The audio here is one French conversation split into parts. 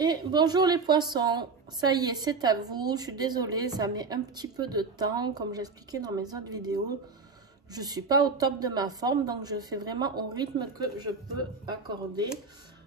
Et bonjour les poissons, ça y est, c'est à vous. Je suis désolée, ça met un petit peu de temps, comme j'expliquais dans mes autres vidéos. Je suis pas au top de ma forme, donc je fais vraiment au rythme que je peux accorder.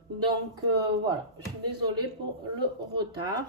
Donc voilà, je suis désolée pour le retard.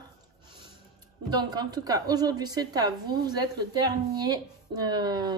Donc en tout cas, aujourd'hui c'est à vous. Vous êtes le dernier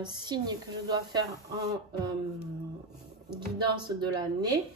signe que je dois faire en guidance de l'année.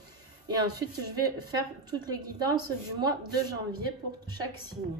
Et ensuite, je vais faire toutes les guidances du mois de janvier pour chaque signe.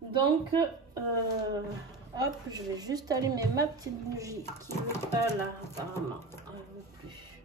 Donc, hop, je vais juste allumer ma petite bougie qui ne veut pas là, apparemment. Elle ne veut plus.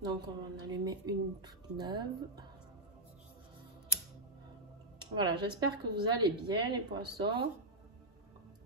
Donc, on va en allumer une toute neuve. Voilà, j'espère que vous allez bien les poissons.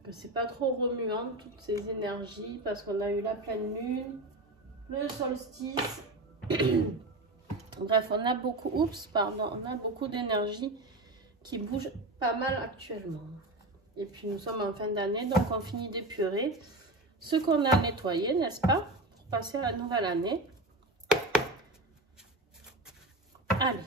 Que c'est pas trop remuant toutes ces énergies parce qu'on a eu la pleine lune, le solstice. Bref, on a beaucoup, on a beaucoup d'énergie qui bouge pas mal actuellement. Et puis nous sommes en fin d'année, donc on finit d'épurer ce qu'on a nettoyé, n'est-ce pas, pour passer à la nouvelle année. Allez,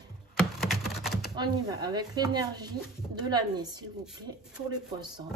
on y va avec l'énergie de l'année, s'il vous plaît, pour les poissons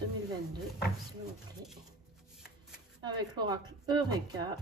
2022, s'il vous plaît, avec l'oracle Eureka.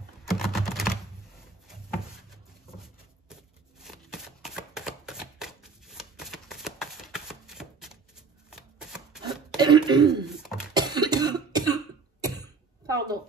Pardon.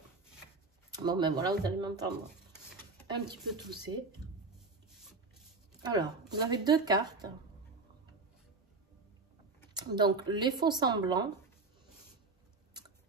Bon, ben voilà, vous allez m'entendre un petit peu tousser. Alors, vous avez deux cartes. Donc, les faux semblants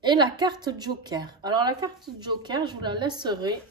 et la carte Joker. Alors, la carte Joker, je vous la laisserai.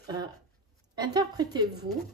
Interprétez-vous.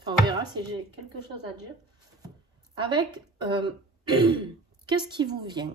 Enfin, on verra si j'ai quelque chose à dire. Avec qu'est-ce qui vous vient?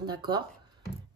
D'accord?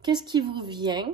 Qu'est-ce qui vous vient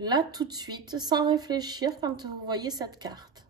là tout de suite, sans réfléchir quand vous voyez cette carte?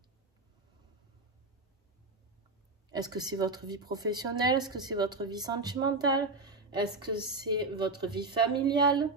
Est-ce que c'est votre vie professionnelle? Est-ce que c'est votre vie sentimentale? Est-ce que c'est votre vie familiale?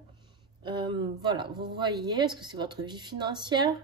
Voilà, vous voyez, est-ce que c'est votre vie financière?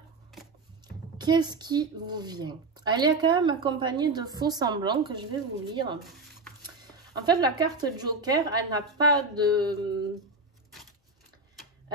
Qu'est-ce qui vous vient? Elle est quand même accompagnée de faux semblants que je vais vous lire. En fait, la carte Joker, elle n'a pas de...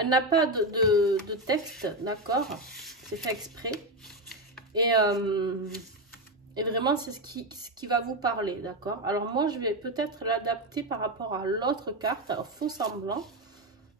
Elle n'a pas de texte, d'accord? C'est fait exprès. Et vraiment, c'est ce qui va vous parler, d'accord? Alors moi, je vais peut-être l'adapter par rapport à l'autre carte, alors faux semblant.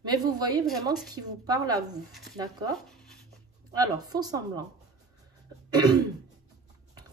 Mais vous voyez vraiment ce qui vous parle à vous, d'accord? Alors, faux semblant.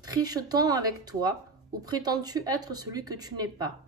Triche-t-on avec toi ou prétends-tu être celui que tu n'es pas?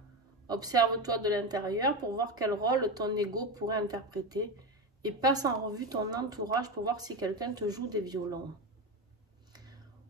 Observe-toi de l'intérieur pour voir quel rôle ton ego pourrait interpréter. Et passe en revue ton entourage pour voir si quelqu'un te joue des violons.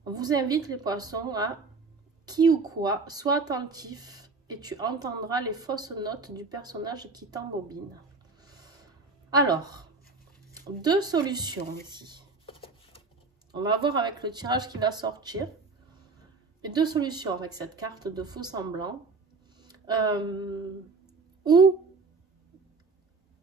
On vous invite les poissons à qui ou quoi, sois attentif et tu entendras les fausses notes du personnage qui t'embobine. Alors, deux solutions ici. On va voir avec le tirage qui va sortir. Et deux solutions avec cette carte de faux semblant. Ou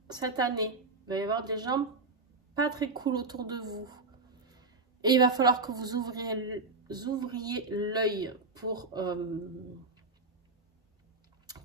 cette année, il va y avoir des gens pas très cool autour de vous. Et il va falloir que vous ouvriez l'œil pour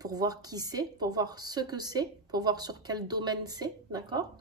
voir qui c'est, pour voir ce que c'est, pour voir sur quel domaine c'est, d'accord?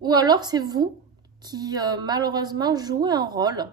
Ou alors c'est vous qui malheureusement jouez un rôle.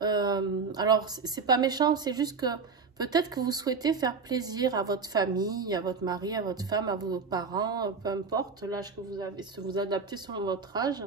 Alors c'est pas méchant, c'est juste que peut-être que vous souhaitez faire plaisir à votre famille, à votre mari, à votre femme, à vos parents, peu importe l'âge que vous avez, si vous adaptez selon votre âge.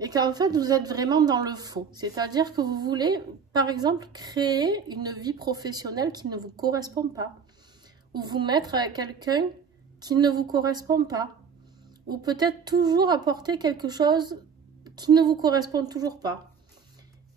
Et qu'en fait, vous êtes vraiment dans le faux. C'est-à-dire que vous voulez, par exemple, créer une vie professionnelle qui ne vous correspond pas. Ou vous mettre avec quelqu'un qui ne vous correspond pas. Ou peut-être toujours apporter quelque chose qui ne vous correspond toujours pas.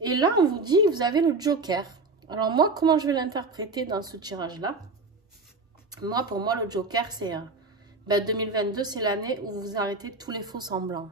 Et là, on vous dit, vous avez le Joker. Alors moi, comment je vais l'interpréter dans ce tirage-là? Moi, pour moi, le Joker, c'est 2022, c'est l'année où vous arrêtez tous les faux semblants.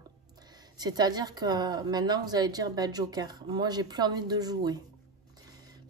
C'est-à-dire que maintenant, vous allez dire, Joker, moi, j'ai plus envie de jouer.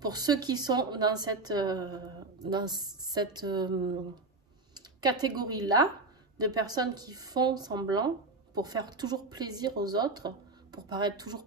Pour ceux qui sont dans cette catégorie-là, de personnes qui font semblant pour faire toujours plaisir aux autres, pour paraître toujours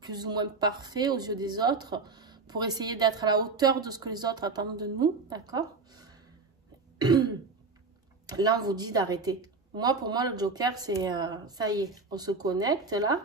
plus ou moins parfait aux yeux des autres, pour essayer d'être à la hauteur de ce que les autres attendent de nous, d'accord? Là, on vous dit d'arrêter. Moi, pour moi, le joker, c'est ça y est, on se connecte là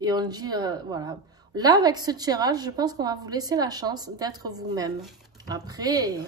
et on dit, voilà. Là, avec ce tirage, je pense qu'on va vous laisser la chance d'être vous-même. Après,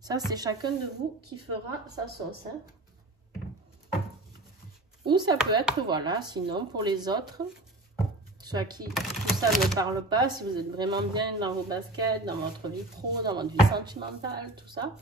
ça, c'est chacun de vous qui fera sa sauce. Hein. Ou ça peut être, voilà, sinon, pour les autres, ceux à qui tout ça ne parle pas, si vous êtes vraiment bien dans vos baskets, dans votre vie pro, dans votre vie sentimentale, tout ça,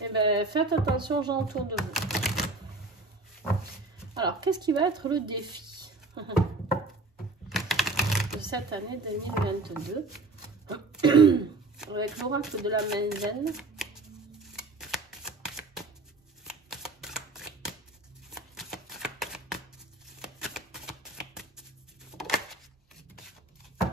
eh bien, faites attention aux gens autour de vous. Alors, qu'est-ce qui va être le défi de cette année 2022 avec l'oracle de la Menzen?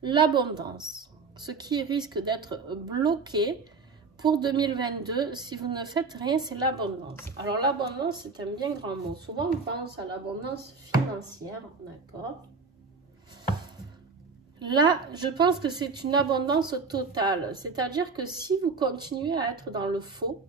L'abondance, ce qui risque d'être bloqué pour 2022, si vous ne faites rien, c'est l'abondance. Alors l'abondance, c'est un bien grand mot. Souvent, on pense à l'abondance financière, d'accord? Là, je pense que c'est une abondance totale. C'est-à-dire que si vous continuez à être dans le faux,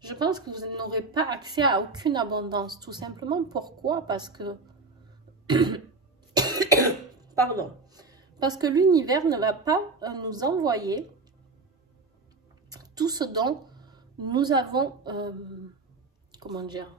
je pense que vous n'aurez pas accès à aucune abondance. Tout simplement, pourquoi? Parce que... Pardon. Parce que l'univers ne va pas nous envoyer tout ce dont nous avons, comment dire,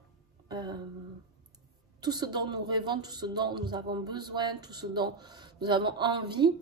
tout ce dont nous rêvons, tout ce dont nous avons besoin, tout ce dont nous avons envie,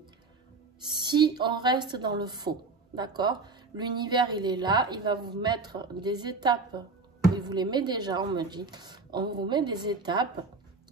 si on reste dans le faux, d'accord? L'univers, il est là, il va vous mettre des étapes, il vous les met déjà, on me dit, on vous met des étapes,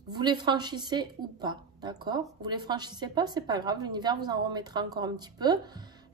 vous les franchissez ou pas, d'accord? Vous les franchissez pas, c'est pas grave, l'univers vous en remettra encore un petit peu,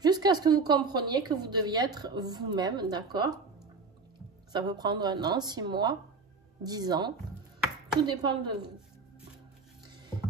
jusqu'à ce que vous compreniez que vous deviez être vous-même, d'accord? Ça peut prendre 1 an, 6 mois, 10 ans, tout dépend de vous.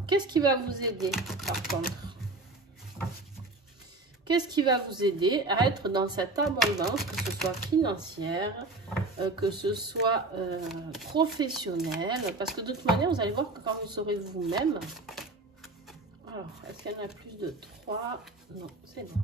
Qu'est-ce qui va vous aider, par contre? Qu'est-ce qui va vous aider à être dans cette abondance, que ce soit financière, que ce soit professionnelle? Parce que de toute manière, vous allez voir que quand vous serez vous-même... Alors, est-ce qu'il y en a plus de 3? Non, c'est bon.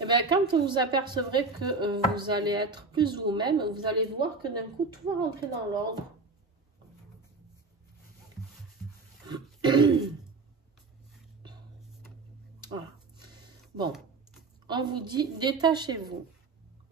Et bien, quand vous apercevrez que vous allez être plus vous-même, vous allez voir que d'un coup, tout va rentrer dans l'ordre. Voilà. Bon, on vous dit, détachez-vous.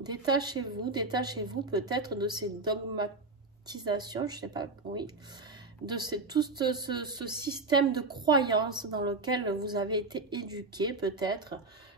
Détachez-vous peut-être de ces dogmatisations, je ne sais pas, oui, de tout ce système de croyances dans lequel vous avez été éduqué peut-être,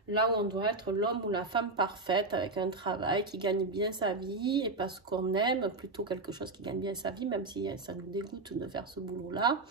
là où on doit être l'homme ou la femme parfaite avec un travail qui gagne bien sa vie et pas ce qu'on aime, plutôt quelque chose qui gagne bien sa vie, même si ça nous dégoûte de faire ce boulot-là.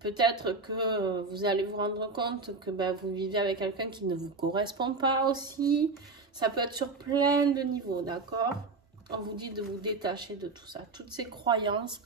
Peut-être que vous allez vous rendre compte que vous vivez avec quelqu'un qui ne vous correspond pas aussi. Ça peut être sur plein de niveaux, d'accord? On vous dit de vous détacher de tout ça, toutes ces croyances.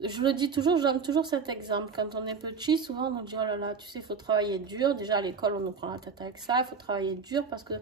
Je le dis toujours, je donne toujours cet exemple. Quand on est petit, souvent on nous dit, oh là là, tu sais, il faut travailler dur. Déjà à l'école, on nous prend la tête avec ça. Il faut travailler dur parce que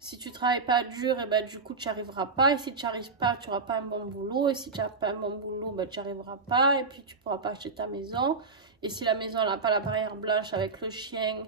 si tu ne travailles pas dur, et ben, du coup, tu n'y arriveras pas. Et si tu n'y arrives pas, tu n'auras pas un bon boulot. Et si tu n'as pas un bon boulot, ben, tu n'y arriveras pas. Et puis, tu ne pourras pas acheter ta maison. Et si la maison n'a pas la barrière blanche avec le chien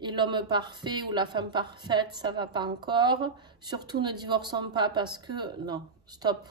et l'homme parfait ou la femme parfaite, ça ne va pas encore. Surtout, ne divorçons pas parce que... Non, stop.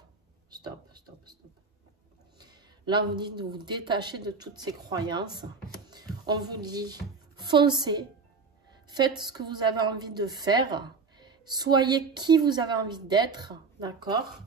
Là, on vous dit de vous détacher de toutes ces croyances. On vous dit, foncez. Faites ce que vous avez envie de faire. Soyez qui vous avez envie d'être, d'accord?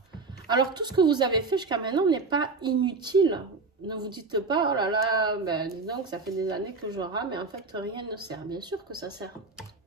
Alors, tout ce que vous avez fait jusqu'à maintenant n'est pas inutile. Ne vous dites pas, oh là là, dis donc, ça fait des années que je rame, mais en fait, rien ne sert. Bien sûr que ça sert.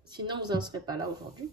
Sinon, vous n'en serez pas là aujourd'hui.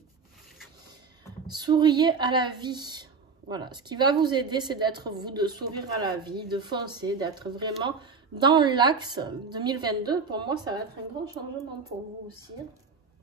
Souriez à la vie. Voilà, ce qui va vous aider, c'est d'être vous, de sourire à la vie, de foncer, d'être vraiment dans l'axe 2022. Pour moi, ça va être un grand changement pour vous aussi.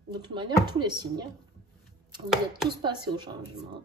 De toute manière, tous les signes. Vous êtes tous passés au changement.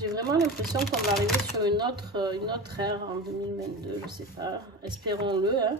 J'ai vraiment l'impression qu'on va arriver sur une autre ère en 2022, je ne sais pas. Espérons-le. Hein.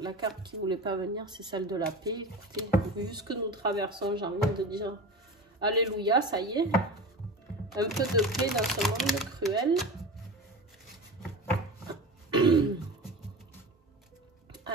La carte qui ne voulait pas venir, c'est celle de la paix. Écoutez, vu ce que nous traversons, j'ai envie de dire alléluia, ça y est. Un peu de paix dans ce monde cruel.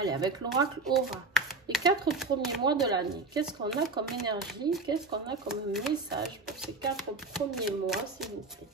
Allez, avec l'oracle Aura. Les 4 premiers mois de l'année. Qu'est-ce qu'on a comme énergie? Qu'est-ce qu'on a comme message pour ces 4 premiers mois, s'il vous plaît?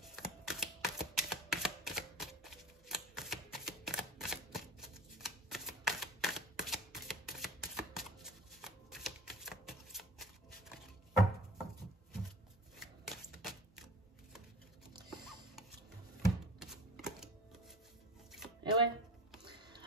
Et ouais.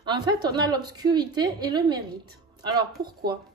En fait, on a l'obscurité et le mérite. Alors, pourquoi?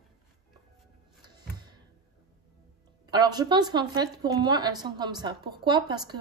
Alors, je pense qu'en fait, pour moi, elles sont comme ça. Pourquoi? Parce que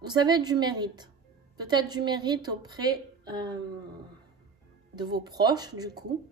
vous avez du mérite. Peut-être du mérite auprès de vos proches, du coup.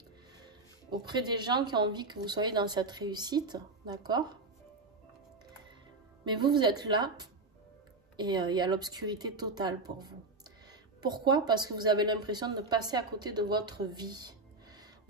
Auprès des gens qui ont envie que vous soyez dans cette réussite. D'accord? Mais vous, vous êtes là et il y a l'obscurité totale pour vous. Pourquoi? Parce que vous avez l'impression de passer à côté de votre vie.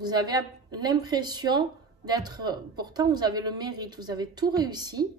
Vous avez l'impression d'être... Pourtant, vous avez le mérite. Vous avez tout réussi.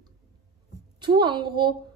Tout, en gros,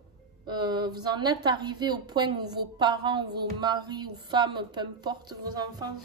vous en êtes arrivé au point où vos parents, vos maris ou femmes, peu importe, vos enfants,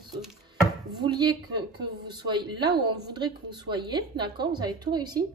vouliez que vous soyez là où on voudrait que vous soyez. D'accord? Vous avez tout réussi.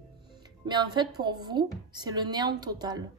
Mais en fait, pour vous, c'est le néant total.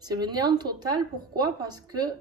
C'est le néant total, pourquoi? Parce que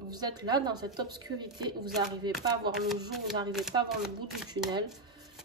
vous êtes là dans cette obscurité, vous n'arrivez pas à voir le jour, vous n'arrivez pas à voir le bout du tunnel.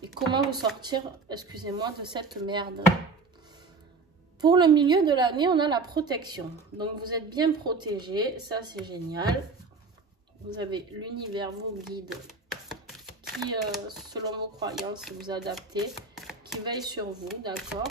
Et comment vous sortir, excusez-moi, de cette merde? Pour le milieu de l'année, on a la protection. Donc vous êtes bien protégé, ça c'est génial. Vous avez l'univers, vos guides, qui, selon vos croyances, vous adaptez, qui veillent sur vous, d'accord?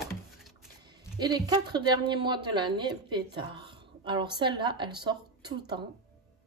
Et les 4 derniers mois de l'année, pétard. Alors celle-là, elle sort tout le temps.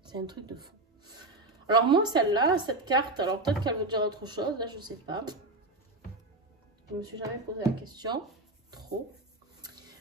C'est un truc de fou. Alors moi, celle-là, cette carte, alors peut-être qu'elle veut dire autre chose, là je ne sais pas. Je ne me suis jamais posé la question. Trop.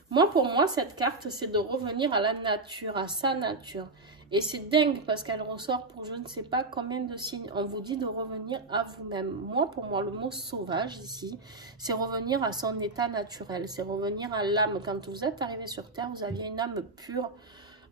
Moi, pour moi, cette carte, c'est de revenir à la nature, à sa nature. Et c'est dingue parce qu'elle ressort pour je ne sais pas combien de signes. On vous dit de revenir à vous-même. Moi, pour moi, le mot sauvage ici, c'est revenir à son état naturel. C'est revenir à l'âme. Quand vous êtes arrivé sur Terre, vous aviez une âme pure.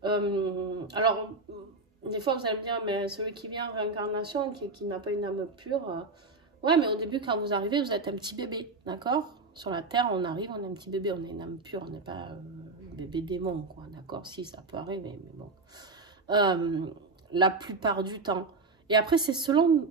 Alors, des fois, vous allez me dire, mais celui qui vient en réincarnation, qui n'a pas une âme pure... Ouais, mais au début, quand vous arrivez, vous êtes un petit bébé, d'accord? Sur la Terre, on arrive, on est un petit bébé, on est une âme pure, on n'est pas bébé démon, quoi, d'accord? Si, ça peut arriver, mais bon... la plupart du temps. Et après, c'est selon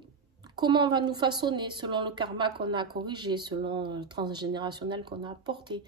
comment on va nous façonner, selon le karma qu'on a corrigé, selon le transgénérationnel qu'on a apporté,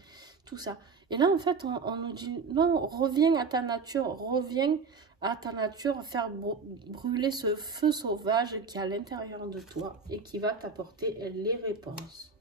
tout ça. Et là, en fait, on nous dit, non, reviens à ta nature, reviens à ta nature, faire brûler ce feu sauvage qui est à l'intérieur de toi et qui va t'apporter les réponses.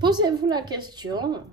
Posez-vous la question...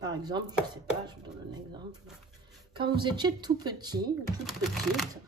Par exemple, je ne sais pas, je vous donne un exemple. Quand vous étiez tout petit, toute petite,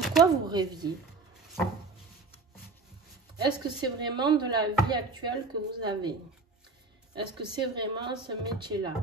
de quoi vous rêviez? Est-ce que c'est vraiment de la vie actuelle que vous avez? Est-ce que c'est vraiment ce métier-là?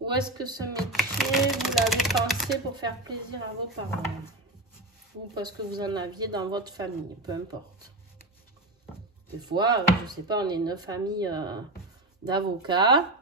Ou est-ce que ce métier, vous l'avez pensé pour faire plaisir à vos parents? Ou parce que vous en aviez dans votre famille, peu importe. Des fois, je ne sais pas, on est une famille d'avocats.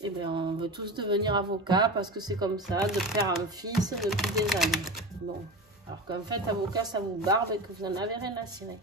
Eh bien, on veut tous devenir avocat parce que c'est comme ça, de père en fils, depuis des années. Bon, alors qu'en fait, avocat, ça vous barbe et que vous n'en avez rien à cirer.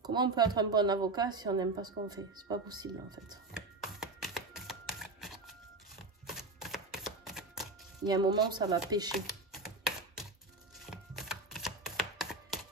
Comment on peut être un bon avocat si on n'aime pas ce qu'on fait? C'est pas possible, en fait. Il y a un moment où ça va pêcher.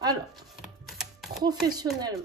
Alors, professionnellement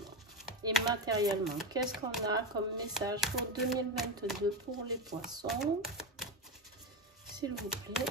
et matériellement, qu'est-ce qu'on a comme message pour 2022 pour les poissons? S'il vous plaît.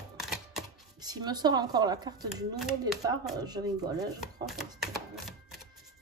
S'il me sort encore la carte du nouveau départ, je rigole, hein, je crois que c'était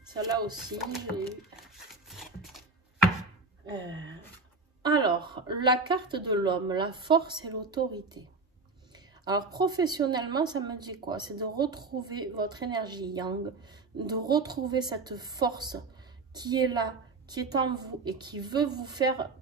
celle-là aussi. Alors, la carte de l'homme, la force et l'autorité. Alors, professionnellement, ça me dit quoi? C'est de retrouver votre énergie yang, de retrouver cette force qui est là, qui est en vous et qui veut vous faire,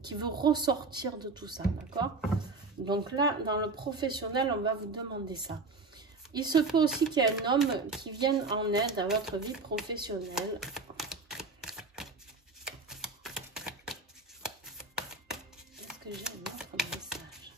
qui veut ressortir de tout ça, d'accord? Donc là, dans le professionnel, on va vous demander ça. Il se peut aussi qu'il y ait un homme qui vienne en aide à votre vie professionnelle. Est-ce que j'ai un autre message?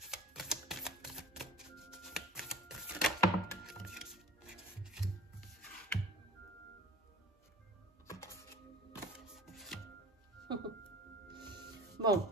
Bon,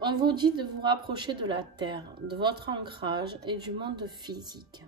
on vous dit de vous rapprocher de la terre, de votre ancrage et du monde physique.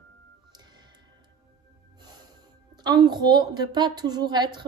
En gros, de ne pas toujours être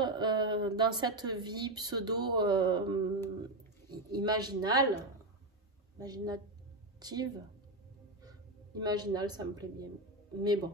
dans cette vie pseudo-imaginale, imaginative. Imaginale, ça me plaît bien. Mais bon.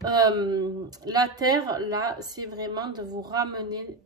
La terre, là, c'est vraiment de vous ramener,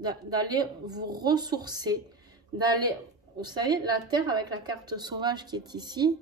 d'aller vous ressourcer, d'aller... Vous savez, la terre avec la carte sauvage qui est ici,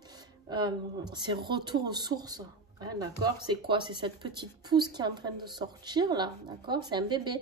c'est retour aux sources. Hein, d'accord? C'est quoi? C'est cette petite pousse qui est en train de sortir, là. D'accord? C'est un bébé.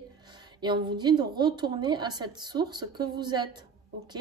Et on vous dit de retourner à cette source que vous êtes. Ok?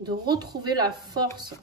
De retrouver la force.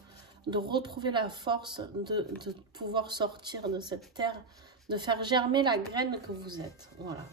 De retrouver la force de pouvoir sortir de cette terre. De faire germer la graine que vous êtes. Voilà.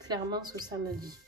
Clairement, ce que ça me dit.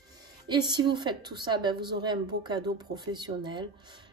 Et si vous faites tout ça, ben, vous aurez un beau cadeau professionnel.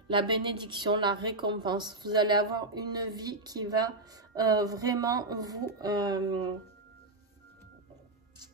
La bénédiction, la récompense. Vous allez avoir une vie qui va vraiment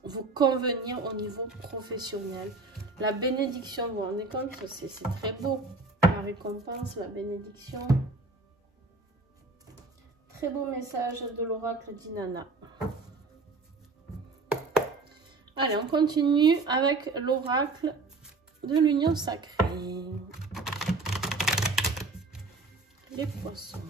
vous convenir au niveau professionnel. La bénédiction, vous vous rendez compte, c'est très beau. La récompense, la bénédiction. Très beau message de l'oracle d'Inanna. Allez, on continue avec l'oracle de l'union sacrée. Les poissons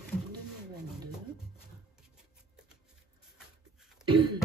2022.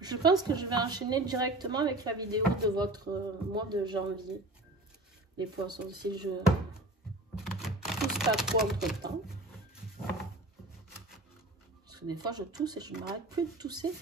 Je pense que je vais enchaîner directement avec la vidéo de votre mois de janvier. Les poissons, si je tousse pas trop entre temps. Parce que des fois je tousse et je ne m'arrête plus de tousser.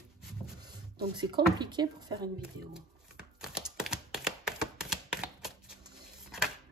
Donc c'est compliqué pour faire une vidéo.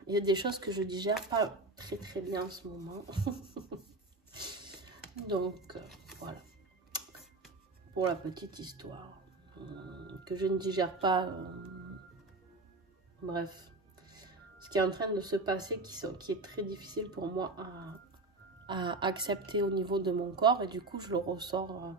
Il y a des choses que je digère pas très bien en ce moment. Donc voilà. Pour la petite histoire. Que je ne digère pas. Bref. Ce qui est en train de se passer qui est très difficile pour moi à accepter au niveau de mon corps. Et du coup je le ressors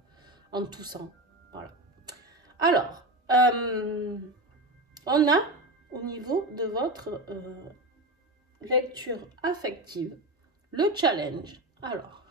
en toussant. Voilà. Alors. On a au niveau de votre... lecture affective, le challenge. Alors,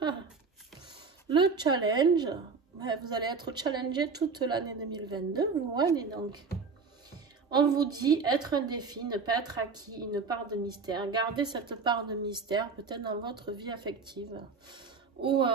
le challenge, vous allez être challengé toute l'année 2022, vous voyez donc. On vous dit être un défi, ne pas être acquis, une part de mystère. Gardez cette part de mystère peut-être dans votre vie affective. Ou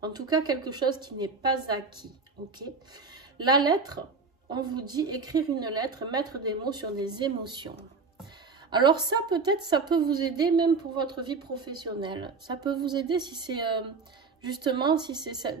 en tout cas quelque chose qui n'est pas acquis. Ok. La lettre... On vous dit écrire une lettre, mettre des mots sur des émotions. Alors ça, peut-être, ça peut vous aider même pour votre vie professionnelle. Ça peut vous aider si c'est justement, si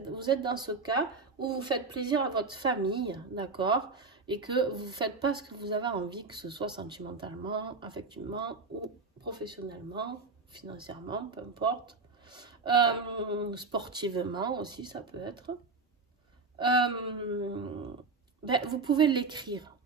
vous êtes dans ce cas où vous faites plaisir à votre famille, d'accord? Et que vous ne faites pas ce que vous avez envie, que ce soit sentimentalement, affectivement ou professionnellement, financièrement, peu importe. Sportivement aussi, ça peut être. Ben, vous pouvez l'écrire.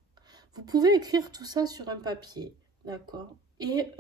Vous pouvez écrire tout ça sur un papier, d'accord? Et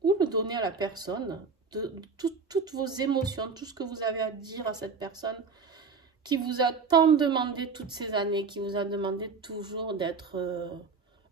ou le donner à la personne, toutes vos émotions, tout ce que vous avez à dire à cette personne qui vous a tant demandé toutes ces années, qui vous a demandé toujours d'être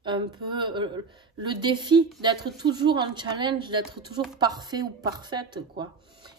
un peu le défi, d'être toujours en challenge, d'être toujours parfait ou parfaite, quoi.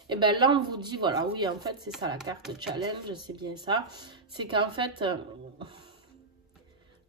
Et bien là, on vous dit, voilà, oui, en fait, c'est ça la carte challenge, c'est bien ça. C'est qu'en fait...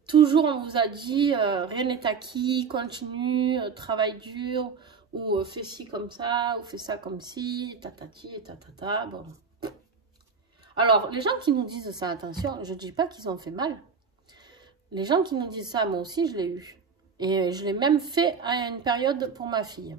toujours, on vous a dit, rien n'est acquis, continue, travaille dur, ou fais ci comme ça, ou fais ça comme ci, tatati et tatata, bon. Alors, les gens qui nous disent ça, attention, je ne dis pas qu'ils ont fait mal. Les gens qui nous disent ça, moi aussi, je l'ai eu. Et je l'ai même fait à une période pour ma fille.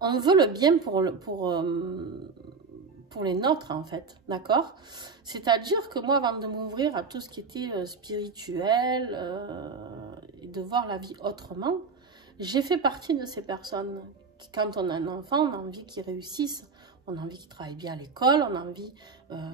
On veut le bien pour les nôtres, en fait, d'accord? C'est-à-dire que moi, avant de m'ouvrir à tout ce qui était spirituel et de voir la vie autrement, j'ai fait partie de ces personnes qui, quand on a un enfant, on a envie qu'il réussisse, on a envie qu'il travaille bien à l'école, on a envie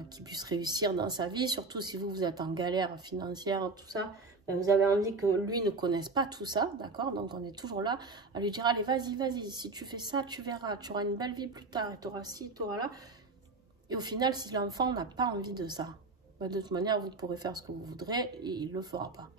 qu'il puisse réussir dans sa vie, surtout si vous êtes en galère financière, tout ça, ben vous avez envie que lui ne connaisse pas tout ça, d'accord? Donc on est toujours là à lui dire, allez, vas-y, si tu fais ça, tu verras, tu auras une belle vie plus tard, et tu auras ci, tu auras là. Et au final, si l'enfant n'a pas envie de ça, bah, de toute manière, vous pourrez faire ce que vous voudrez et il ne le fera pas.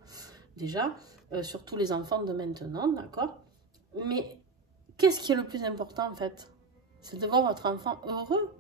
Déjà, surtout les enfants de maintenant, d'accord? Mais qu'est-ce qui est le plus important en fait? C'est de voir votre enfant heureux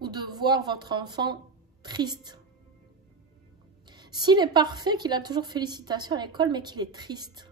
ou de voir votre enfant triste? S'il est parfait, qu'il a toujours félicitations à l'école, mais qu'il est triste,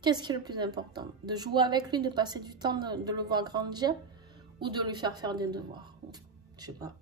qu'est-ce qui est le plus important? De jouer avec lui, de passer du temps, de le voir grandir ou de lui faire des devoirs? Je sais pas.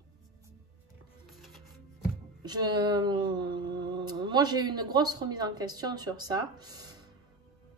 Moi, j'ai eu une grosse remise en question sur ça.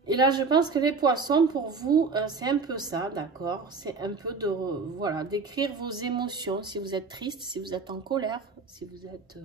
Et là, je pense que les poissons, pour vous, c'est un peu ça, d'accord? C'est un peu de, voilà, d'écrire vos émotions. Si vous êtes triste, si vous êtes en colère, si vous êtes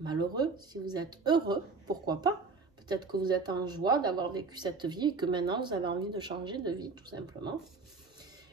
malheureux, si vous êtes heureux, pourquoi pas? Peut-être que vous êtes en joie d'avoir vécu cette vie et que maintenant, vous avez envie de changer de vie, tout simplement.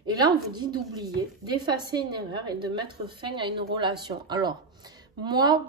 Et là, on vous dit d'oublier, d'effacer une erreur et de mettre fin à une relation. Alors,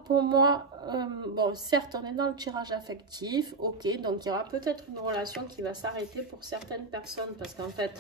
pour moi, bon, certes, on est dans le tirage affectif, ok, donc il y aura peut-être une relation qui va s'arrêter pour certaines personnes, parce qu'en fait,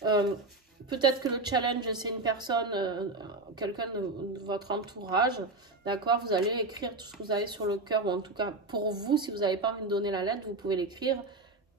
peut-être que le challenge, c'est une personne, quelqu'un de votre entourage, d'accord, vous allez écrire tout ce que vous avez sur le cœur, ou en tout cas, pour vous, si vous n'avez pas envie de donner la lettre, vous pouvez l'écrire,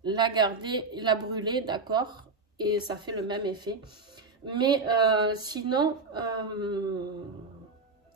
la garder, la brûler, d'accord, et ça fait le même effet. Mais sinon...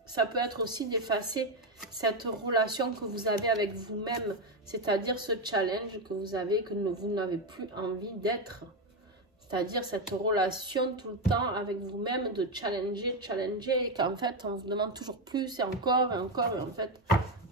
ça peut être aussi d'effacer cette relation que vous avez avec vous-même, c'est-à-dire ce challenge que vous avez, que vous n'avez plus envie d'être. C'est-à-dire cette relation tout le temps avec vous-même, de challenger, et qu'en fait, on vous demande toujours plus et encore, et en fait,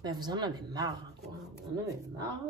ben, vous en avez marre, quoi. Vous en avez marre.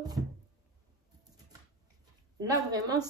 Là, vraiment,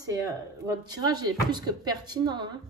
votre tirage est plus que pertinent, hein.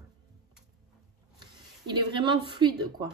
Il est vraiment fluide, quoi.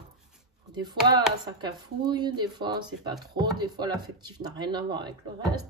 Des fois, ça cafouille, des fois, c'est pas trop, des fois, l'affectif n'a rien à voir avec le reste.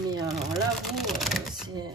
Mais alors là, vous, c'est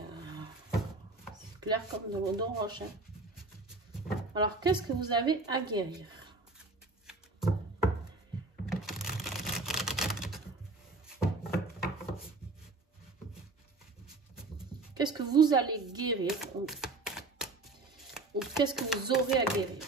clair comme de l'eau de roche. Hein. Alors, qu'est-ce que vous avez à guérir? Qu'est-ce que vous allez guérir? Ou qu'est-ce que vous aurez à guérir?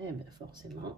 Eh bien, forcément.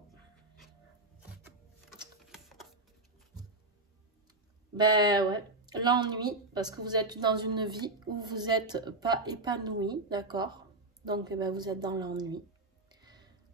Ben ouais, l'ennui, parce que vous êtes dans une vie où vous n'êtes pas épanoui, d'accord? Donc, eh ben, vous êtes dans l'ennui.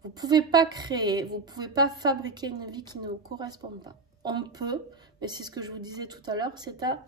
Vous ne pouvez pas créer, vous ne pouvez pas fabriquer une vie qui ne vous correspond pas. On peut, mais c'est ce que je vous disais tout à l'heure, c'est à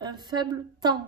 un faible temps.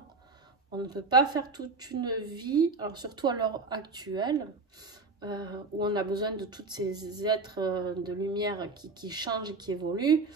On ne peut pas faire toute une vie, alors surtout à l'heure actuelle, où on a besoin de tous ces êtres de lumière qui changent et qui évoluent.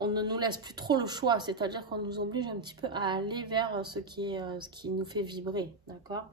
On ne nous laisse plus trop le choix, c'est-à-dire qu'on nous oblige un petit peu à aller vers ce qui nous fait vibrer, d'accord?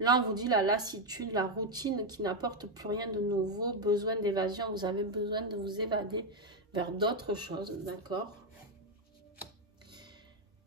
Là, on vous dit la lassitude, la routine qui n'apporte plus rien de nouveau, besoin d'évasion, vous avez besoin de vous évader vers d'autres choses, d'accord?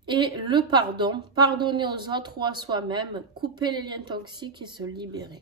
Et le pardon, pardonner aux autres ou à soi-même, couper les liens toxiques et se libérer.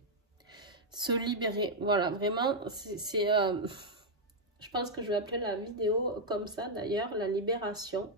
Se libérer, voilà, vraiment, je pense que je vais appeler la vidéo comme ça d'ailleurs, la libération.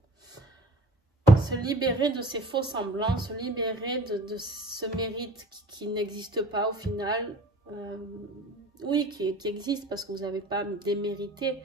Se libérer de ces faux semblants, se libérer de ce mérite qui n'existe pas au final. Oui, qui existe parce que vous n'avez pas démérité,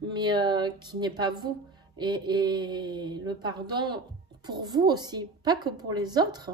mais qui n'est pas vous. Et le pardon pour vous aussi, pas que pour les autres.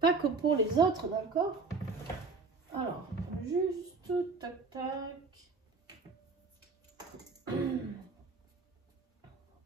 Pas que pour les autres, d'accord? Alors, juste, tac, tac.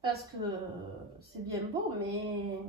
Parce que c'est bien beau, mais...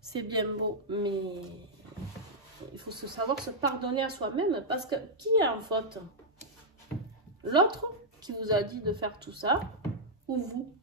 C'est bien beau, mais... Il faut savoir se pardonner à soi-même. Parce que qui est en faute? L'autre qui vous a dit de faire tout ça, ou vous?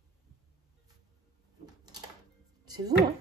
C'est vous, hein?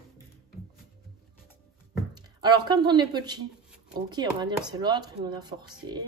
Alors, quand on est petit, ok, on va dire c'est l'autre, il nous a forcé.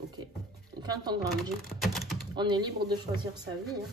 Ok. Et quand on grandit, on est libre de choisir sa vie. Hein.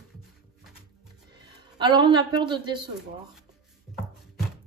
Alors, on a peur de décevoir.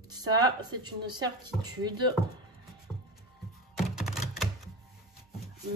Ça, c'est une certitude.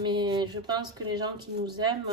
Mais je pense que les gens qui nous aiment,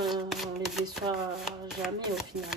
on les déçoit jamais au final.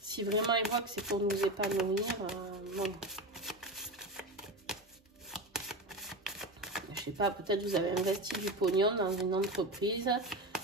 Si vraiment ils voient que c'est pour nous épanouir, bon. Je sais pas, peut-être vous avez investi du pognon dans une entreprise,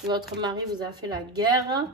votre mari vous a fait la guerre,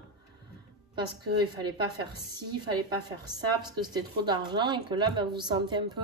parce qu'il ne fallait pas faire ci, il ne fallait pas faire ça, parce que c'était trop d'argent, et que là, ben, vous vous sentez un peu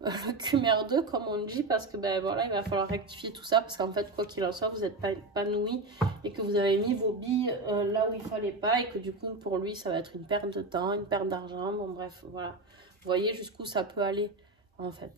le cul merdeux, comme on dit, parce que ben, voilà, il va falloir rectifier tout ça, parce qu'en fait, quoi qu'il en soit, vous n'êtes pas épanoui, et que vous avez mis vos billes là où il ne fallait pas, et que du coup, pour lui, ça va être une perte de temps, une perte d'argent, bon bref, voilà. Vous voyez jusqu'où ça peut aller, en fait.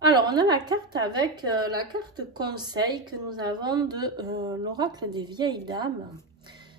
Alors, on a la carte avec la carte conseil que nous avons de l'oracle des vieilles dames.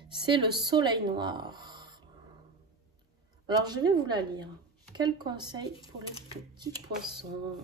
C'est le soleil noir. Alors, je vais vous la lire. Quel conseil pour les petits poissons?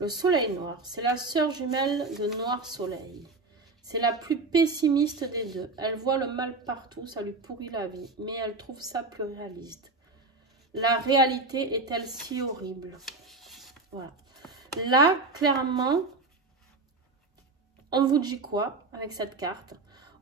Le soleil noir, c'est la sœur jumelle de Noir Soleil. C'est la plus pessimiste des deux. Elle voit le mal partout, ça lui pourrit la vie, mais elle trouve ça plus réaliste. La réalité est-elle si horrible? Voilà. Là, clairement, on vous dit quoi avec cette carte?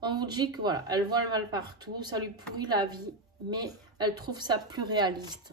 On vous dit que voilà, elle voit le mal partout, ça lui pourrit la vie, mais elle trouve ça plus réaliste.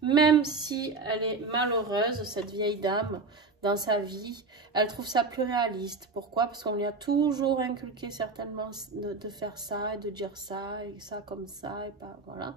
Même si elle est malheureuse, cette vieille dame, dans sa vie, elle trouve ça plus réaliste. Pourquoi? Parce qu'on lui a toujours inculqué certainement de faire ça et de dire ça et ça comme ça et pas voilà.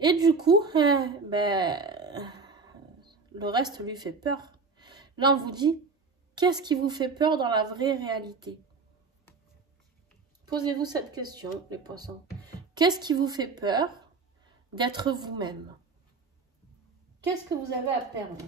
Et du coup, ben, le reste lui fait peur. Là, on vous dit, qu'est-ce qui vous fait peur dans la vraie réalité? Posez-vous cette question, les poissons. Qu'est-ce qui vous fait peur d'être vous-même? Qu'est-ce que vous avez à perdre?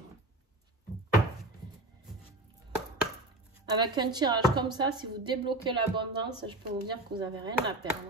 Avec un tirage comme ça, si vous débloquez l'abondance, je peux vous dire que vous n'avez rien à perdre.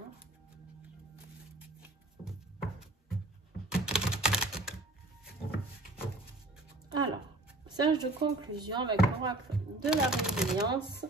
Alors, sage de conclusion avec l'oracle de la résilience.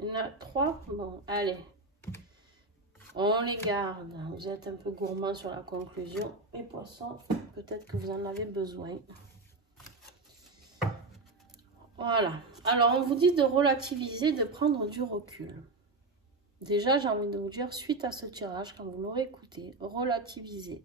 Il y en a 3. Bon, allez. On les garde. Vous êtes un peu gourmand sur la conclusion. Les poissons, peut-être que vous en avez besoin. Voilà. Alors, on vous dit de relativiser, de prendre du recul. Déjà, j'ai envie de vous dire, suite à ce tirage, quand vous l'aurez écouté, relativisez.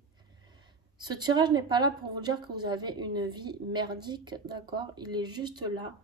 Ce tirage n'est pas là pour vous dire que vous avez une vie merdique, d'accord? Il est juste là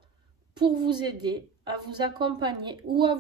pour vous aider, à vous accompagner ou à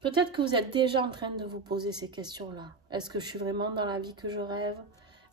peut-être que vous êtes déjà en train de vous poser ces questions-là. Est-ce que je suis vraiment dans la vie que je rêve?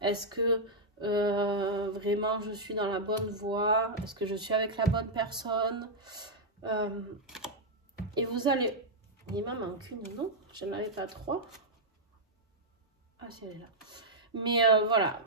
Est-ce que vraiment je suis dans la bonne voie? Est-ce que je suis avec la bonne personne? Et vous allez... Il m'en manque une, non? Je n'en avais pas 3. Ah, si, elle est là. Mais voilà.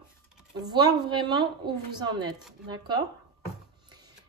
Voir vraiment où vous en êtes, d'accord?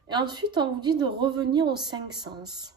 Et ensuite, on vous dit de revenir aux 5 sens.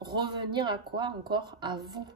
Revenir à quoi encore? À vous.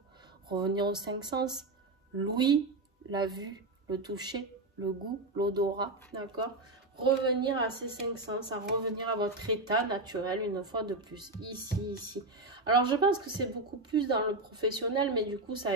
Revenir aux 5 sens. L'ouïe, la vue, le toucher, le goût, l'odorat, d'accord? Revenir à ces 5 sens, à revenir à votre état naturel une fois de plus. Ici, ici. Alors, je pense que c'est beaucoup plus dans le professionnel, mais du coup, ça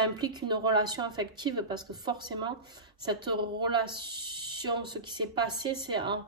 implique une relation affective parce que forcément, cette relation, ce qui s'est passé, c'est en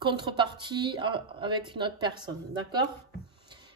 contrepartie avec une autre personne, d'accord?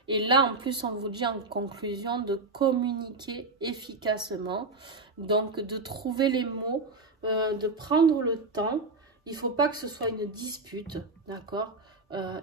Et là, en plus, on vous dit en conclusion de communiquer efficacement, donc de trouver les mots, de prendre le temps. Il ne faut pas que ce soit une dispute, d'accord?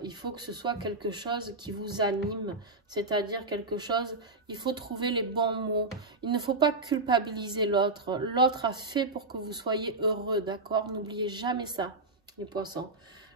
Il faut que ce soit quelque chose qui vous anime, c'est-à-dire quelque chose, il faut trouver les bons mots. Il ne faut pas culpabiliser l'autre. L'autre a fait pour que vous soyez heureux, d'accord? N'oubliez jamais ça, les poissons.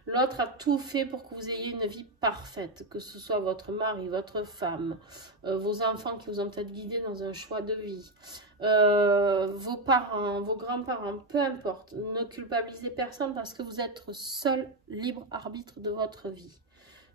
L'autre a tout fait pour que vous ayez une vie parfaite, que ce soit votre mari, votre femme, vos enfants qui vous ont peut-être guidé dans un choix de vie, vos parents, vos grands-parents, peu importe. Ne culpabilisez personne parce que vous êtes seul libre arbitre de votre vie.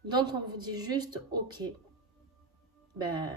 Donc, on vous dit juste, ok, ben,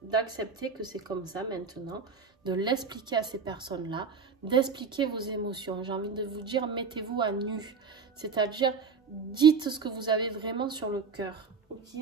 d'accepter que c'est comme ça maintenant, de l'expliquer à ces personnes-là, d'expliquer vos émotions. J'ai envie de vous dire, mettez-vous à nu. C'est-à-dire, dites ce que vous avez vraiment sur le cœur. Ok?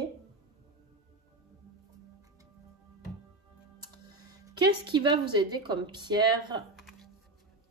Qu'est-ce qui va vous aider comme pierre?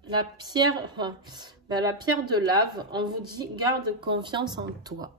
La pierre, la pierre de lave, on vous dit, garde confiance en toi.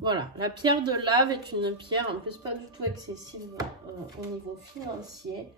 Voilà, la pierre de lave est une pierre, en plus pas du tout excessive au niveau financier.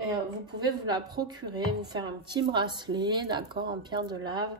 Et, vous pouvez vous la procurer, vous faire un petit bracelet, d'accord, en pierre de lave.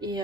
Et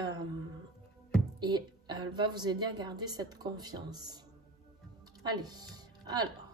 elle va vous aider à garder cette confiance. Allez, alors.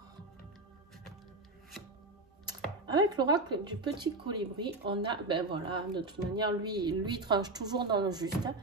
Avec l'oracle du petit colibri, on a, ben voilà, de toute manière, lui il tranche toujours dans le juste. Hein.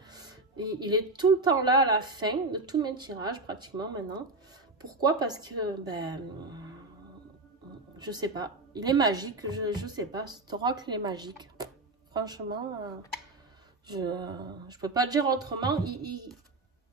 Et il est tout le temps là à la fin de tous mes tirages, pratiquement maintenant. Pourquoi? Parce que, ben, je sais pas. Il est magique, je sais pas. Cet oracle, il est magique. Franchement, je peux pas le dire autrement.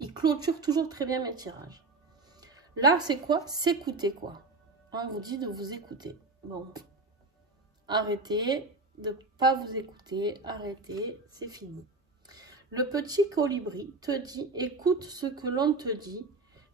Il clôture toujours très bien mes tirages. Là, c'est quoi? S'écouter, quoi. On vous dit de vous écouter. Bon. Arrêtez de ne pas vous écouter. Arrêtez, c'est fini. Le petit colibri te dit, écoute ce que l'on te dit,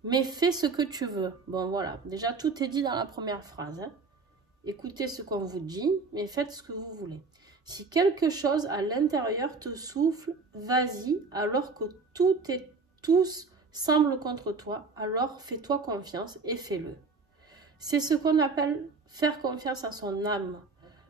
mais fais ce que tu veux. Bon, voilà. Déjà, tout est dit dans la première phrase. Hein. Écoutez ce qu'on vous dit, mais faites ce que vous voulez. Si quelque chose à l'intérieur te souffle, vas-y, alors que tout et tous semblent contre toi, alors fais-toi confiance et fais-le. C'est ce qu'on appelle faire confiance à son âme.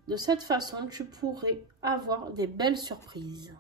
De cette façon, tu pourrais avoir des belles surprises.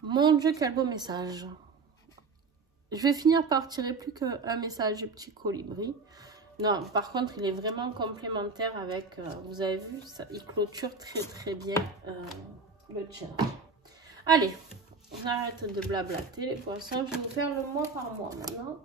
Mon Dieu, quel beau message. Je vais finir par tirer plus qu'un message du petit colibri. Non, par contre, il est vraiment complémentaire avec, vous avez vu, ça, il clôture très bien le tirage. Allez, on arrête de blablater les poissons. Je vais vous faire le mois par mois maintenant.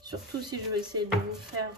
Surtout si je vais essayer de vous faire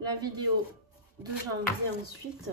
la vidéo de janvier ensuite.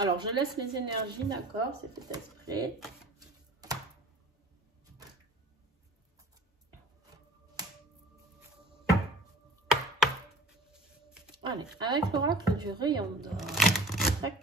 Alors, je laisse les énergies, d'accord, c'est fait exprès. Allez, avec l'oracle du rayon d'or. Tac.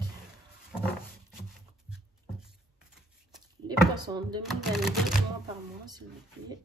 Les poissons 2022, mois par mois, s'il vous plaît.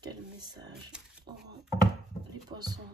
Quel message auront les poissons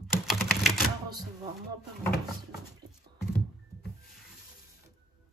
à recevoir mois par mois, s'il vous plaît.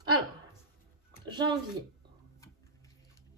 Alors, janvier.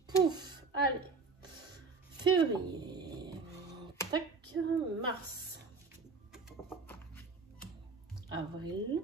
Pouf, allez. Février. Tac, mars. Avril.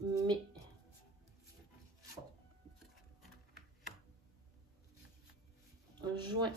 Mai. Juin.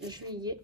Juillet.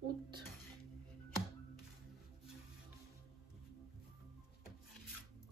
Août.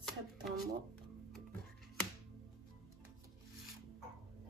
Septembre.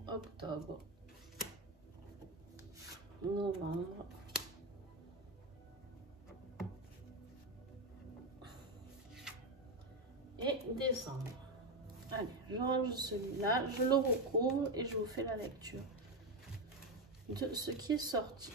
Octobre. Novembre. Et décembre. Allez, je range celui-là, je le recouvre et je vous fais la lecture de ce qui est sorti.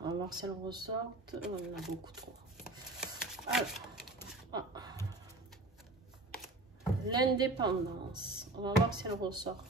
On va voir si elle ressort. On en a beaucoup trop. Alors, l'indépendance. On va voir si elle ressort.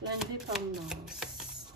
L'indépendance.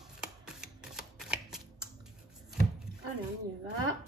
Allez, on y va.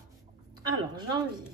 Alors, janvier.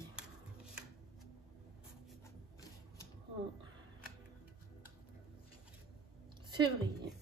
Février.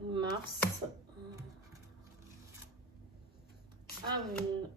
Mars, avril,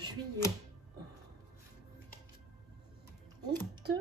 juillet, août,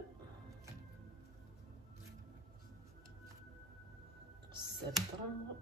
septembre,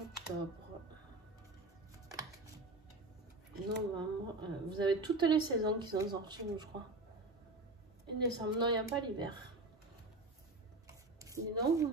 octobre, novembre. Vous avez toutes les saisons qui sont sorties, je crois. Et décembre, non, il n'y a pas l'hiver. Dis donc.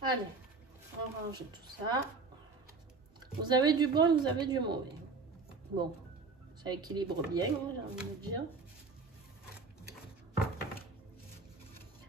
Allez, on range tout ça. Vous avez du bon et vous avez du mauvais. Bon, ça équilibre bien, j'ai envie de dire.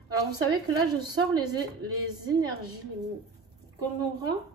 Alors, vous savez que là, je sors les énergies qu'on aura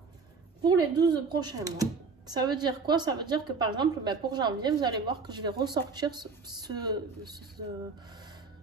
pour les 12 prochains mois. Ça veut dire quoi? Ça veut dire que, par exemple, ben, pour janvier, vous allez voir que je vais ressortir ce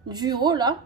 duo-là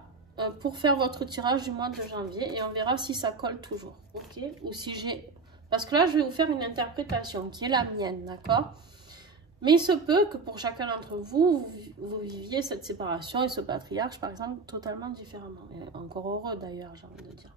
pour faire votre tirage du mois de janvier. Et on verra si ça colle toujours, ok? Ou si j'ai... Parce que là, je vais vous faire une interprétation qui est la mienne, d'accord? Mais il se peut que pour chacun d'entre vous, vous viviez cette séparation et ce patriarche, par exemple, totalement différemment. Et encore heureux d'ailleurs, j'ai envie de dire.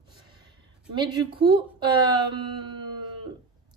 Mais du coup, là,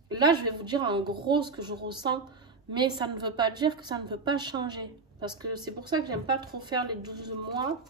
je vais vous dire en gros ce que je ressens, mais ça ne veut pas dire que ça ne peut pas changer. Parce que c'est pour ça que j'aime pas trop faire les 12 mois.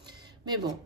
Mais bon,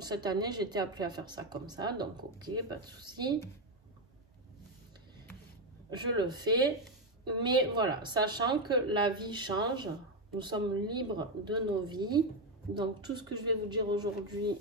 cette année, j'ai été appelée à faire ça comme ça, donc ok, pas de souci. Je le fais. Mais voilà, sachant que la vie change, nous sommes libres de nos vies. Donc tout ce que je vais vous dire aujourd'hui,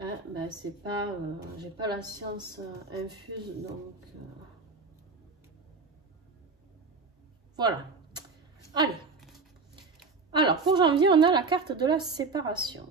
hein, ben, c'est pas, j'ai pas la science infuse, donc voilà. Allez. Alors pour janvier, on a la carte de la séparation.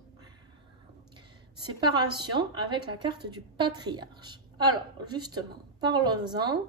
Séparation avec la carte du patriarche. Alors justement, parlons-en.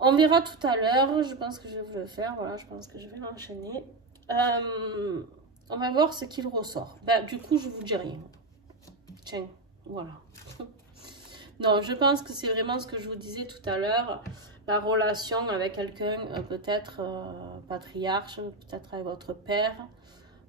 On verra tout à l'heure, je pense que je vais vous le faire, voilà, je pense que je vais l'enchaîner. On va voir ce qu'il ressort. Ben, du coup, je vous dis rien. Tiens, voilà. Non, je pense que c'est vraiment ce que je vous disais tout à l'heure, la relation avec quelqu'un, peut-être patriarche, peut-être avec votre père,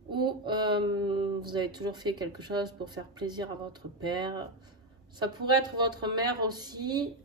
ou vous avez toujours fait quelque chose pour faire plaisir à votre père. Ça pourrait être votre mère aussi.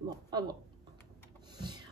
Bon, à voir.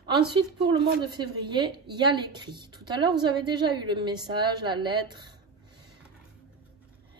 Ensuite, pour le mois de février, il y a l'écrit. Tout à l'heure, vous avez déjà eu le message, la lettre.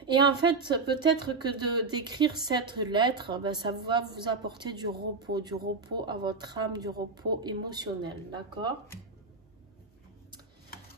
Et en fait, peut-être que d'écrire cette lettre, ben, ça va vous apporter du repos à votre âme, du repos émotionnel, d'accord?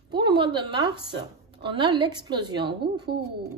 Pour le mois de mars, on a l'explosion.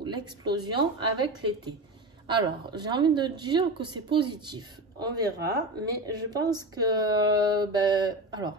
L'explosion avec l'été. Alors, j'ai envie de dire que c'est positif. On verra, mais je pense que... Ben, alors,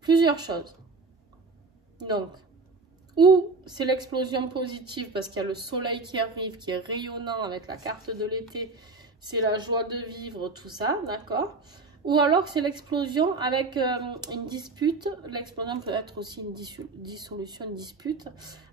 plusieurs choses. Donc, ou c'est l'explosion positive parce qu'il y a le soleil qui arrive, qui est rayonnant avec la carte de l'été. C'est la joie de vivre, tout ça, d'accord? Ou alors c'est l'explosion avec une dispute. L'explosion peut être aussi une dissolution, une dispute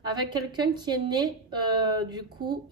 avec quelqu'un qui est né, du coup,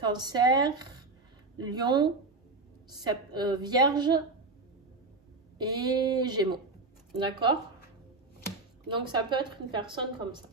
Cancer, Lion, Vierge et Gémeaux. D'accord? Donc ça peut être une personne comme ça.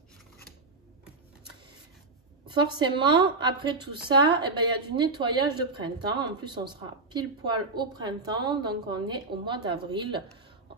Forcément, après tout ça, eh ben, il y a du nettoyage de printemps. En plus, on sera pile poil au printemps. Donc, on est au mois d'avril.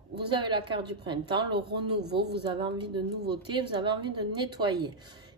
Vous avez la carte du printemps, le renouveau. Vous avez envie de nouveautés, vous avez envie de nettoyer.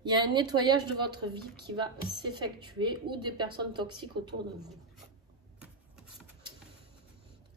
Il y a un nettoyage de votre vie qui va s'effectuer ou des personnes toxiques autour de vous.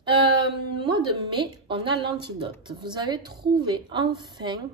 Mois de mai, on a l'antidote. Vous avez trouvé enfin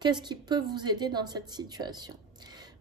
qu'est-ce qui peut vous aider dans cette situation.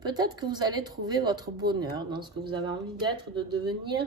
Peut-être que vous allez trouver votre bonheur dans ce que vous avez envie d'être, de devenir.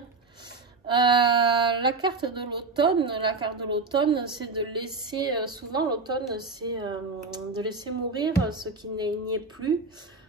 La carte de l'automne, c'est de laisser, souvent l'automne, c'est de laisser mourir ce qui n'y est plus,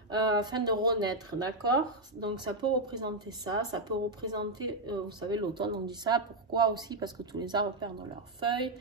afin de renaître, d'accord? Donc ça peut représenter ça, ça peut représenter, vous savez, l'automne, on dit ça, pourquoi aussi? Parce que tous les arbres perdent leurs feuilles,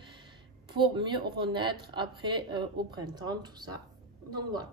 pour mieux renaître après au printemps, tout ça. Donc voilà.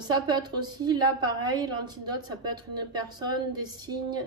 Ça peut être aussi, là pareil, l'antidote, ça peut être une personne des signes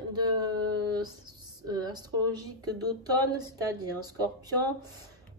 astrologiques d'automne, c'est-à-dire Scorpion,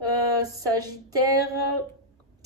Sagittaire,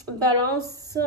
Balance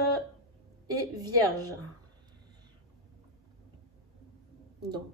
et Vierge. Donc,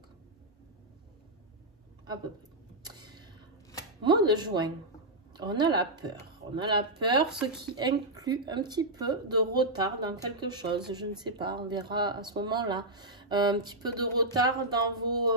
à peu près. Mois de juin. On a la peur. On a la peur, ce qui inclut un petit peu de retard dans quelque chose. Je ne sais pas, on verra à ce moment-là. Un petit peu de retard dans vos...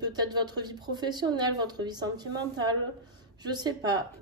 peut-être votre vie professionnelle, votre vie sentimentale. Je ne sais pas.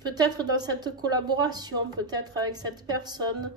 Peut-être dans cette collaboration, peut-être avec cette personne.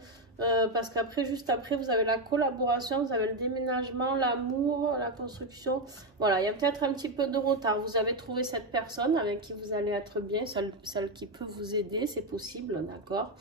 Parce qu'après, juste après, vous avez la collaboration, vous avez le déménagement, l'amour, la construction. Voilà, il y a peut-être un petit peu de retard. Vous avez trouvé cette personne avec qui vous allez être bien, celle qui peut vous aider, c'est possible, d'accord?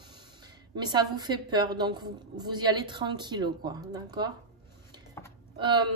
Mais ça vous fait peur, donc vous y allez tranquille, quoi, d'accord?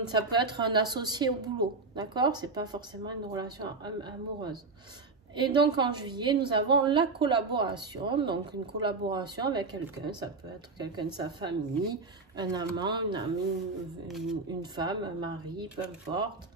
Ça peut être un associé au boulot, d'accord? C'est pas forcément une relation amoureuse. Et donc en juillet, nous avons la collaboration, donc une collaboration avec quelqu'un, ça peut être quelqu'un de sa famille, un amant, une amie, une femme, un mari, peu importe,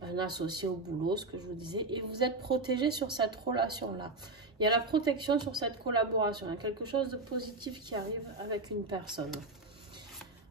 un associé au boulot, ce que je vous disais, et vous êtes protégé sur cette relation-là. Il y a la protection sur cette collaboration, il y a quelque chose de positif qui arrive avec une personne.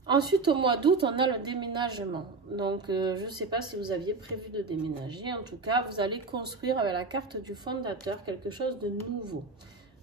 Ensuite, au mois d'août, on a le déménagement. Donc, je ne sais pas si vous aviez prévu de déménager. En tout cas, vous allez construire avec la carte du fondateur quelque chose de nouveau.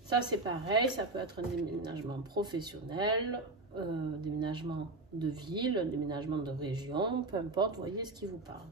Ça, c'est pareil. Ça peut être un déménagement professionnel, déménagement de ville, déménagement de région, peu importe. Vous voyez ce qui vous parle.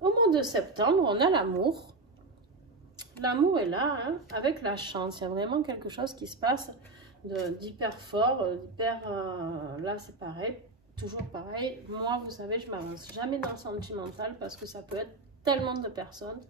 Au mois de septembre, on a l'amour. L'amour est là, hein, avec la chance. Il y a vraiment quelque chose qui se passe d'hyper fort, là c'est pareil, toujours pareil. Moi, vous savez, je m'avance jamais dans le sentimental parce que ça peut être tellement de personnes.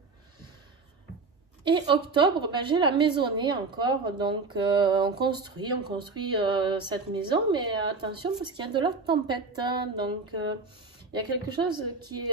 Et octobre, ben, j'ai la maisonnée encore, donc on construit cette maison, mais attention parce qu'il y a de la tempête, hein, donc il y a quelque chose qui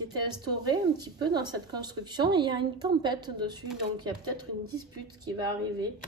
était instauré un petit peu dans cette construction, et il y a une tempête dessus, donc il y a peut-être une dispute qui va arriver.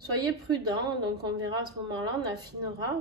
Soyez prudents, donc on verra à ce moment-là, on affinera.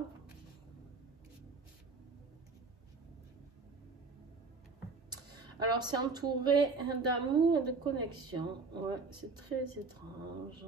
Alors, c'est entouré d'amour et de connexion. Ouais, c'est très étrange.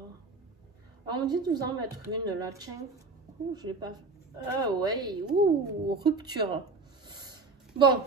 Alors, on dit de vous en mettre une, là, tiens. Ouh, je l'ai pas fait. Ah, ouais, ouh, rupture. Bon,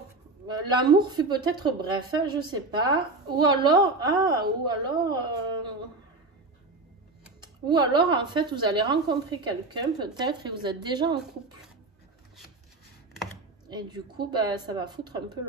l'amour fut peut-être bref, hein, je sais pas. Ou alors, ou alors, en fait, vous allez rencontrer quelqu'un, peut-être, et vous êtes déjà en couple. Et du coup, bah, ça va foutre un peu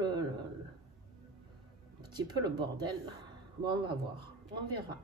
un petit peu le bordel. Bon, on va voir, on verra.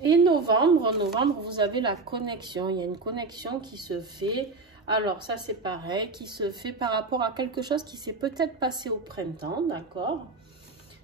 Et novembre, vous avez la connexion. Il y a une connexion qui se fait. Alors, ça, c'est pareil, qui se fait par rapport à quelque chose qui s'est peut-être passé au printemps, d'accord?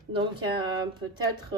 Donc, il y a peut-être...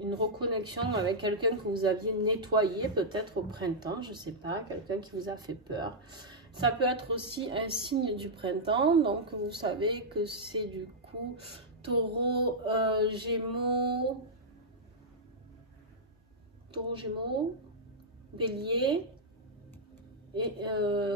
une reconnexion avec quelqu'un que vous aviez nettoyé peut-être au printemps, je sais pas, quelqu'un qui vous a fait peur. Ça peut être aussi un signe du printemps, donc vous savez que c'est du coup taureau, gémeaux, bélier et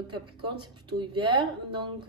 capricorne, c'est plutôt hiver, donc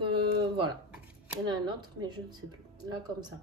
voilà. Il y en a un autre, mais je ne sais plus, là comme ça.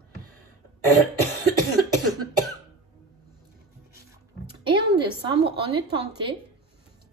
Et en décembre, on est tenté,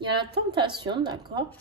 il y a la tentation, d'accord,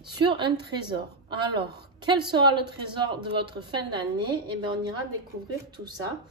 sur un trésor. Alors, quel sera le trésor de votre fin d'année? Eh bien, on ira découvrir tout ça,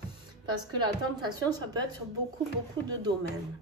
parce que la tentation, ça peut être sur beaucoup de domaines.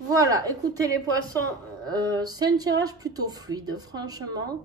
Voilà, écoutez les poissons, c'est un tirage plutôt fluide, franchement.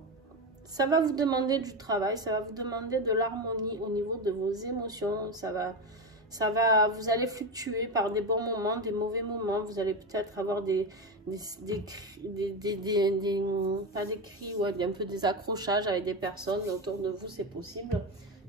Ça va vous demander du travail, ça va vous demander de l'harmonie au niveau de vos émotions, vous allez fluctuer par des bons moments, des mauvais moments. Vous allez peut-être avoir pas des cris, ouais, un peu des accrochages avec des personnes autour de vous, c'est possible.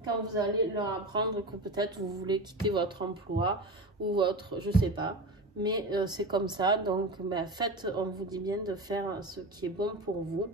Quand vous allez leur apprendre que peut-être vous voulez quitter votre emploi ou votre, je sais pas. Mais c'est comme ça, donc ben, faites, on vous dit bien de faire ce qui est bon pour vous.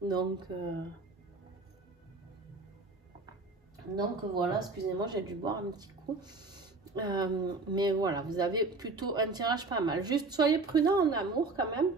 Donc voilà, excusez-moi, j'ai dû boire un petit coup. Mais voilà, vous avez plutôt un tirage pas mal. Juste soyez prudent en amour quand même.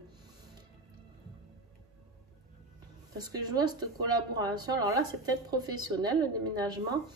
Parce que je vois cette collaboration. Alors là, c'est peut-être professionnel, le déménagement.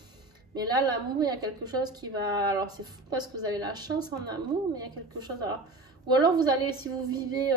Mais là, l'amour, il y a quelque chose qui va... Alors c'est fou parce que vous avez la chance en amour, mais il y a quelque chose... Alors... Ou alors vous allez, si vous vivez...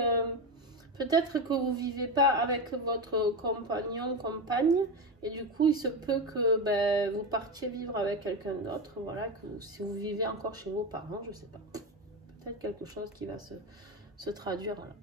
Peut-être que vous vivez pas avec votre compagnon, compagne, et du coup, il se peut que ben, vous partiez vivre avec quelqu'un d'autre. Voilà, que si vous vivez encore chez vos parents, je sais pas. Peut-être quelque chose qui va se traduire. Voilà.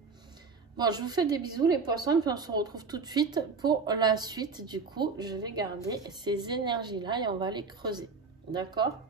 Bon, je vous fais des bisous les poissons, puis on se retrouve tout de suite pour la suite. Du coup, je vais garder ces énergies-là et on va les creuser. D'accord?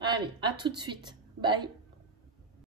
Allez, à tout de suite. Bye!